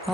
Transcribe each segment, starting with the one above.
বিশ্বাসের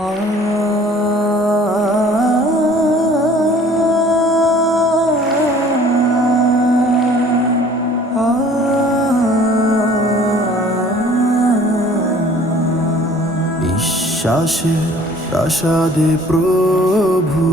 প্রাসাদে প্রভু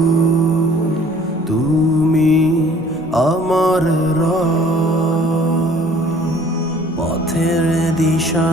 তুমি আমার পথের দিশা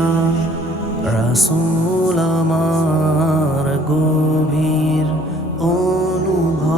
রাসূল আমার গভীর অনুভব।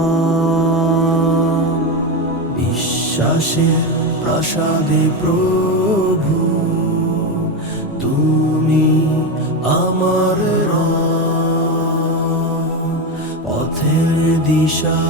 বিশ্বাসের প্রাসাদে প্রভু তুমি আমার পথের দিশা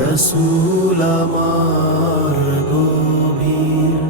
রাসূল আমার গভীর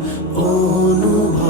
অনুভব।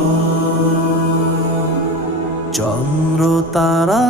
চন্দ্র তারা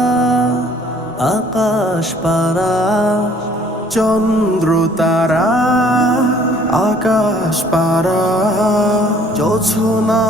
আকাশ পারা, চন্দ্র তারা আকাশ পারা, জোছনা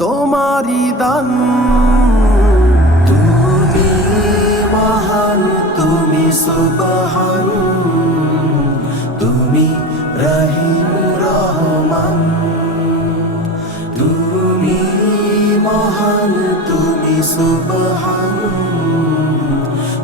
তোমারি দান। তুমি মহান, তুমি সুবহান, তুমি রহিম রহমান। তুমি মহান, তুমি সুবহান,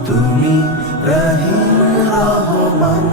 তুমি রহিম রহমান।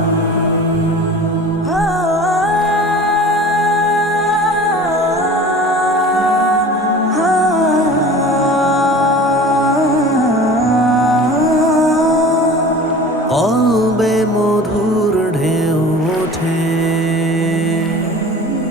কলবে মধুর ঢেউ ওঠে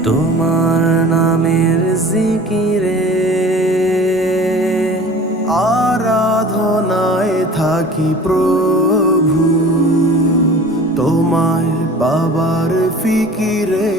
তোমার নামের জিকিরে, আরাধনায় থাকি প্রভু তোমায় পাবার ফিকিরে।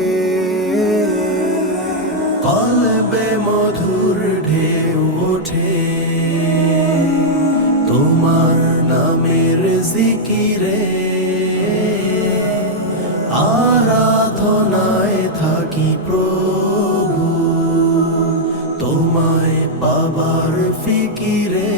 কলবে মধুর ঢেউ ওঠে তোমার নামের জিকিরে, আরাধনায় থাকি প্রভু তোমায় পাবার ফিকিরে।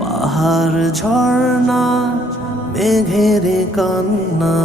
পাহাড় ঝর্ণা মেঘের কান্না,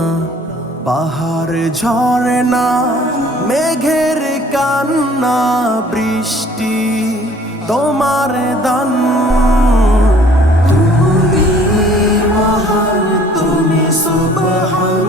পাহাড় ঝর্ণা মেঘের কান্না, বৃষ্টি তোমার দান। তুমি মহান, তুমি সুবহান,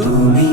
তুমি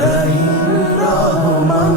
রহিম রহমান।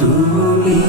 তুমি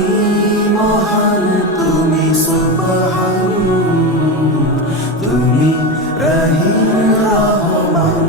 মহান, তুমি সুবহান, তুমি রহিম রহমান।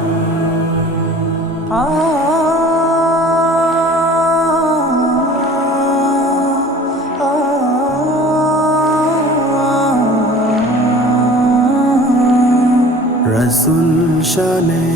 রাসূল শানে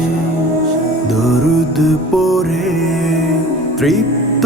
দরুদ পড়ে তৃপ্ত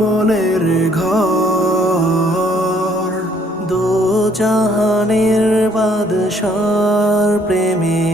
মনের ঘর, দো জাহানের বাদশার প্রেমে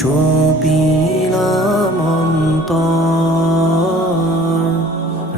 সপিলাম অন্তর।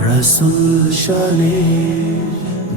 রাসূল শানে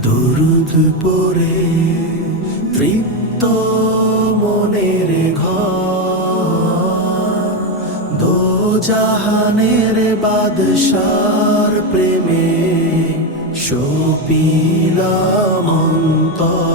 দরুদ পড়ে তৃপ্ত মনের ঘর, দো জাহানের বাদশার প্রেমে সপিলাম অন্তর।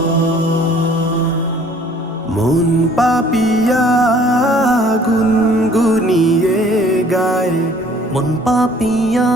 মন পাপিয়া গুনগুনিয়ে গায়, মন পাপিয়া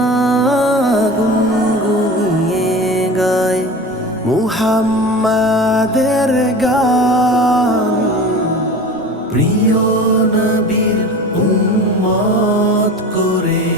গুনগুনিয়ে গায় মুহাম্মাদের গান। প্রিয় নবীর উম্মত করে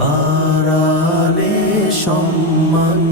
বাড়ালে সম্মান,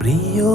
প্রিয়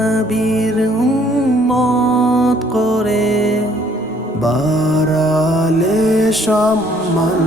নবীর উম্মত করে বাড়ালে সম্মান।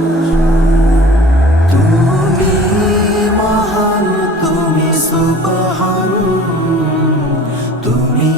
তুমি মহান, তুমি সুবহান, তুমি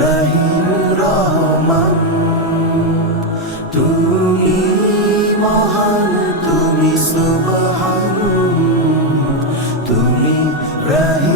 রহিম রহমান। তুমি মহান, তুমি সুবহান, তুমি রহিম